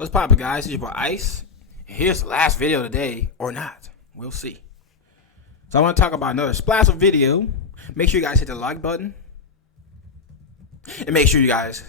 What's poppin', guys? It's your boy Ice. And here's the last video of the day, or not. We'll see. So I want to talk about another Splassive video. Make sure you guys hit the like button. And make sure you guys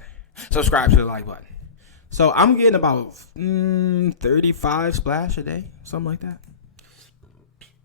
subscribe to the like button. So I'm getting about 35 splash a day. Something like that.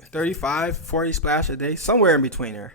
35, 40 splash a day. Somewhere in between there.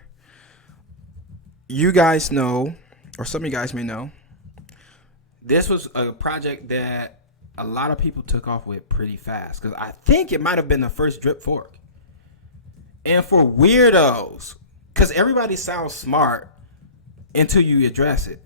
You guys know, or some of you guys may know, this was a project that a lot of people took off with pretty fast, because I think it might have been the first drip fork. And for weirdos, because everybody sounds smart until you address it.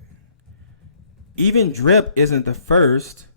Even drip isn't the first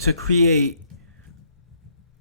to create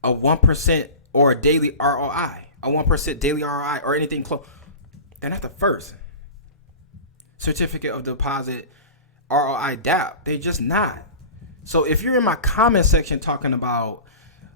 a 1% or a daily ROI, a 1% daily ROI or anything close. They're not the first. Certificate of deposit ROI dapp. They're just not. So if you're in my comment section talking about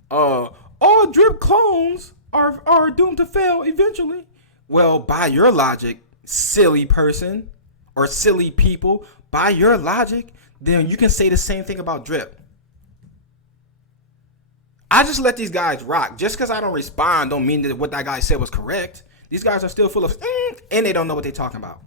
all drip clones are doomed to fail eventually, well, by your logic, silly person or silly people, by your logic, then you can say the same thing about drip. I just let these guys rock. Just because I don't respond don't mean that what that guy said was correct. These guys are still full of and they don't know what they're talking about.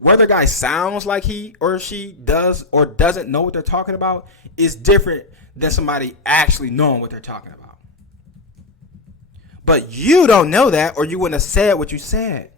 Whether a guy sounds like he or she does or doesn't know what they're talking about is different than somebody actually knowing what they're talking about. But you don't know that, or you wouldn't have said what you said.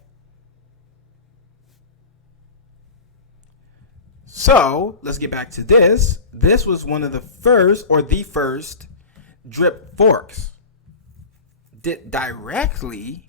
So let's get back to this. This was one of the first, or the first, drip forks that directly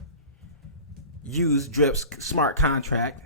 use drip's smart contract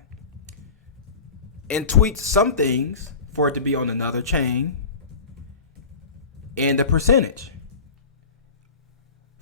and tweaked some things for it to be on another chain and the percentage.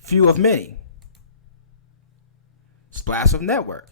Few of many. Splassive Network.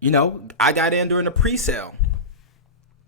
You know, I got in during the pre-sale.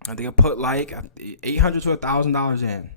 I think I put like $800 to $1,000 in.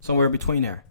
Somewhere between there.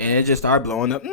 And it just started blowing up.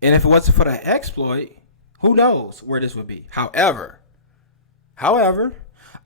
And if it wasn't for the exploit, who knows where this would be. However,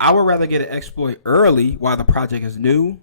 I would rather get an exploit early while the project is new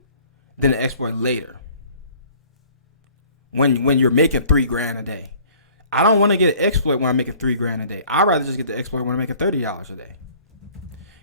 than an exploit later. When you're making $3,000 a day. I don't want to get an exploit when I'm making $3,000 a day. I'd rather just get the exploit when I'm making $30 a day.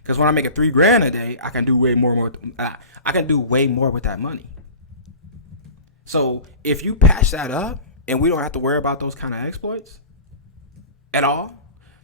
Because when I'm making $3,000 a day, I can do way more. I can do way more with that money. So if you patch that up and we don't have to worry about those kind of exploits at all,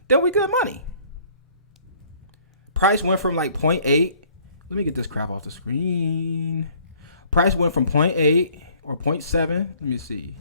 then we good money. Price went from like 0.8. Let me get this crap off the screen. Price went from 0.8 or 0.7. Let me see.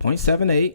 0.78.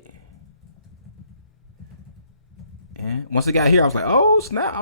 And once it got here, I was like, oh, snap.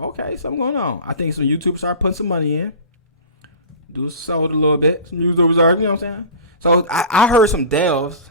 Okay, something going on. I think some YouTubers started putting some money in. Sold a little bit. Some YouTubers are, you know what I'm saying? So I heard some devs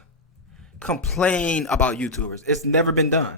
complain about YouTubers. It's never been done.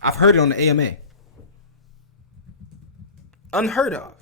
I've heard it on the AMA. Unheard of.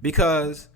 Because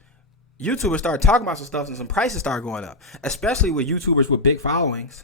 YouTubers started talking about some stuff and some prices started going up. Especially with YouTubers with big followings.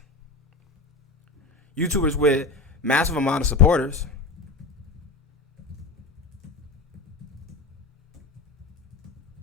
YouTubers with massive amount of supporters.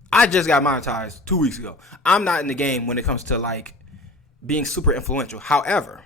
I just got monetized 2 weeks ago. I'm not in the game when it comes to like being super influential. However,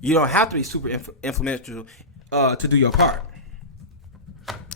you don't have to be super influential to do your part.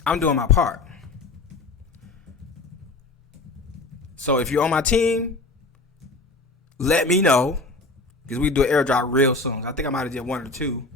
I'm doing my part. So if you're on my team, let me know, because we do an airdrop real soon. I think I might have did one or two.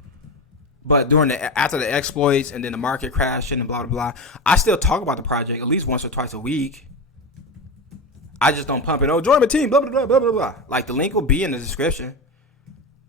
But after the exploits and then the market crashing and blah, blah, blah, I still talk about the project at least once or twice a week. I just don't pump it. Oh, join my team, blah, blah, blah, blah, blah, blah. Like, the link will be in the description.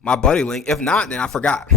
My buddy link. If not, then I forgot.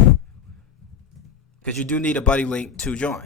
Because you do need a buddy link to join.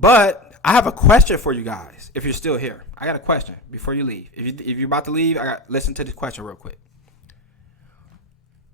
But I have a question for you guys if you're still here. I got a question before you leave. If you're about to leave, listen to this question real quick.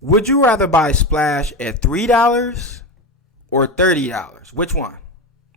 Would you rather buy Splash at $3 or $30? Which one?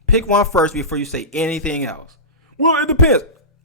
Pick one first before you say anything else. Well, it depends.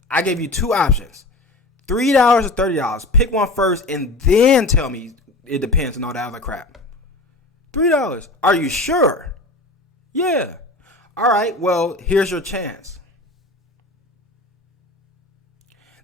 I gave you two options. $3 or $30. Pick one first and then tell me it depends on all that other crap. $3. Are you sure? Yeah. All right, well, here's your chance.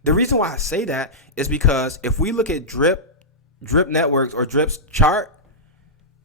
The reason why I say that is because if we look at Drip Networks or Drip's chart,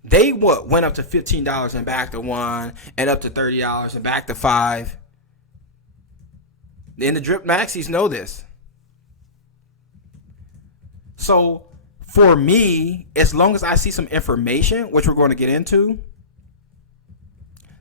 they went up to $15 and back to 1, and up to $30 and back to 5. And the Drip Maxis know this. So for me, as long as I see some information, which we're going to get into,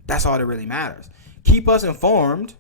that's all that really matters. Keep us informed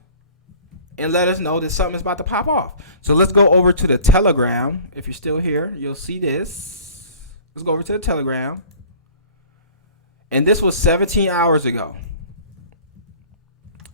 and let us know that something's about to pop off. So let's go over to the Telegram. If you're still here, you'll see this. Let's go over to the Telegram. And this was 17 hours ago.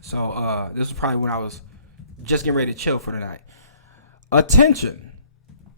So this was probably when I was just getting ready to chill for the night. Attention.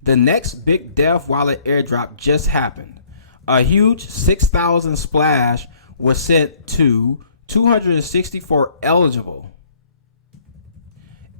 The next big Dev wallet airdrop just happened. A huge 6,000 splash was sent to 264 eligible.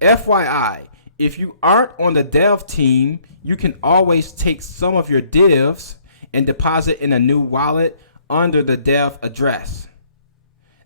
FYI, if you aren't on the Dev team, you can always take some of your divs and deposit in a new wallet under the Dev address.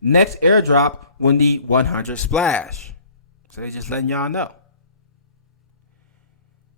Next airdrop will need 100 splash. So they're just letting y'all know.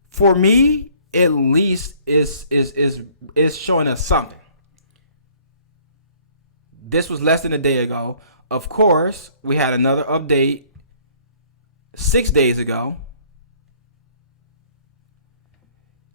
For me, at least is showing us something. This was less than a day ago. Of course, we had another update 6 days ago.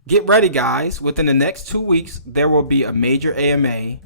Get ready, guys. Within the next 2 weeks, there will be a major AMA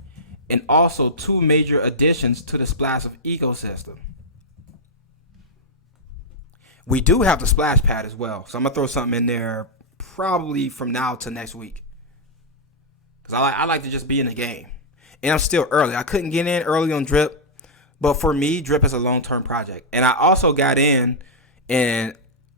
and also 2 major additions to the Splassive ecosystem. We do have the splashpad as well. So I'm going to throw something in there probably from now to next week. Because I like to just be in the game. And I'm still early. I couldn't get in early on Drip. But for me, Drip is a long-term project. And I also got in and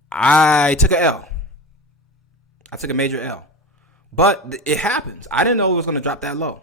I took a L. I took a major L. But it happens. I didn't know it was going to drop that low.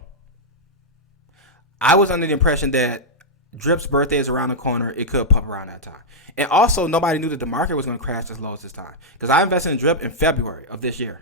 I was under the impression that Drip's birthday is around the corner. It could pump around that time. And also, nobody knew that the market was going to crash as low as this time. Because I invested in Drip in February of this year.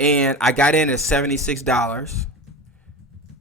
And I got in at $76.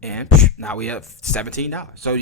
And now we have $17. So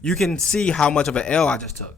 you can see how much of an L I just took.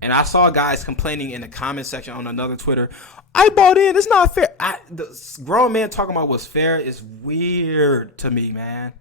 And I saw guys complaining in the comment section on another Twitter, I bought in, it's not fair. The grown man talking about what's fair is weird to me, man.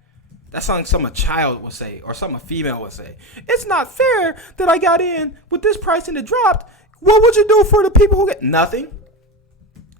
That's something a child would say or something a female would say. It's not fair that I got in with this price and it dropped. What would you do for the people who get nothing?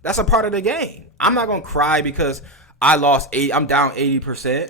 That's a part of the game. I'm not going to cry because I'm down 80%.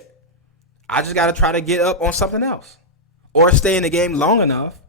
I just got to try to get up on something else or stay in the game long enough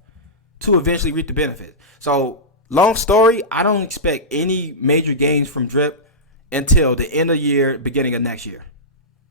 to eventually reap the benefit. So, long story, I don't expect any major gains from Drip until the end of the year, beginning of next year.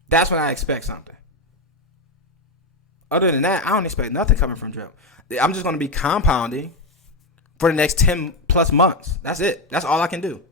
That's when I expect something. Other than that, I don't expect nothing coming from Drip. I'm just going to be compounding for the next 10 plus months. That's it. That's all I can do.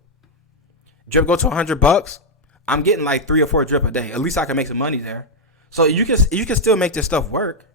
Drip go to $100. I'm getting like 3 or 4 Drip a day. At least I can make some money there. So you can still make this stuff work.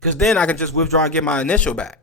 Because then I can just withdraw and get my initial back.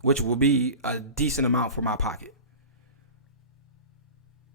Which will be a decent amount for my pocket.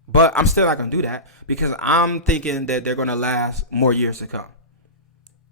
But I'm still not going to do that. Because I'm thinking that they're going to last more years to come.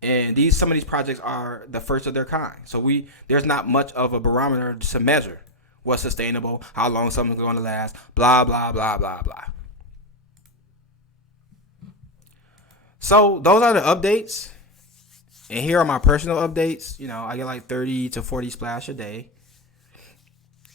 And some of these projects are the first of their kind. So there's not much of a barometer to measure what's sustainable, how long something's going to last, blah, blah, blah, blah, blah. So those are the updates. And here are my personal updates. You know, I get like 30 to 40 splash a day.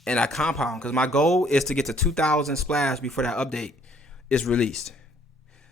And I compound because my goal is to get to 2,000 splash before that update is released.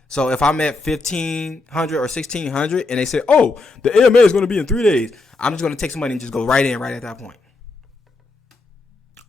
So if I'm at 1,500 or 1,600 and they say, oh, the AMA is going to be in 3 days, I'm just going to take some money and just go right in right at that point.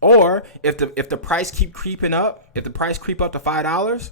Or if the price keep creeping up, if the price creep up to $5,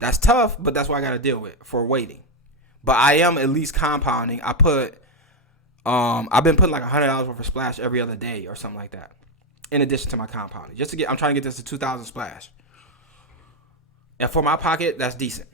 that's tough, but that's what I got to deal with for waiting. But I am at least compounding. I've been putting like $100 worth of splash every other day or something like that. In addition to my compounding. I'm trying to get this to 2,000 splash. And for my pocket, that's decent.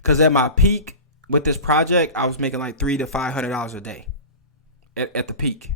Because at my peak with this project, I was making like $300 to $500 a day. At the peak.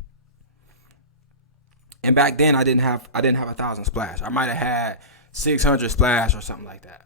And back then I didn't have 1,000 splash. I might have had 600 splash or something like that.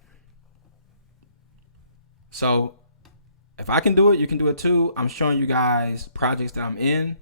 So If I can do it, you can do it too. I'm showing you guys projects that I'm in.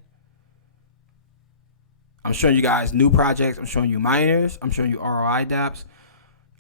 I'm showing you guys new projects. I'm showing you miners. I'm showing you ROI dapps.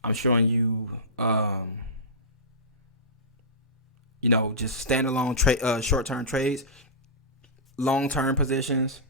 I'm showing you, just standalone short-term trades, long-term positions,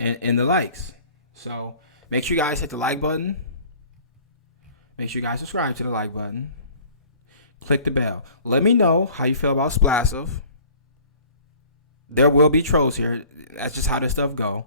and the likes. So make sure you guys hit the like button. Make sure you guys subscribe to the like button. Click the bell. Let me know how you feel about Splassive. There will be trolls here. That's just how this stuff go.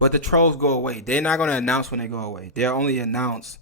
But the trolls go away. They're not going to announce when they go away. They'll only announce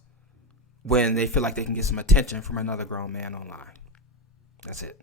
when they feel like they can get some attention from another grown man online. That's it.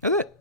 That's it.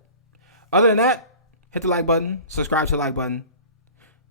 Other than that, hit the like button. Subscribe to the like button.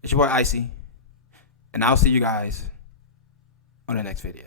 It's your boy Icy. And I'll see you guys on the next video.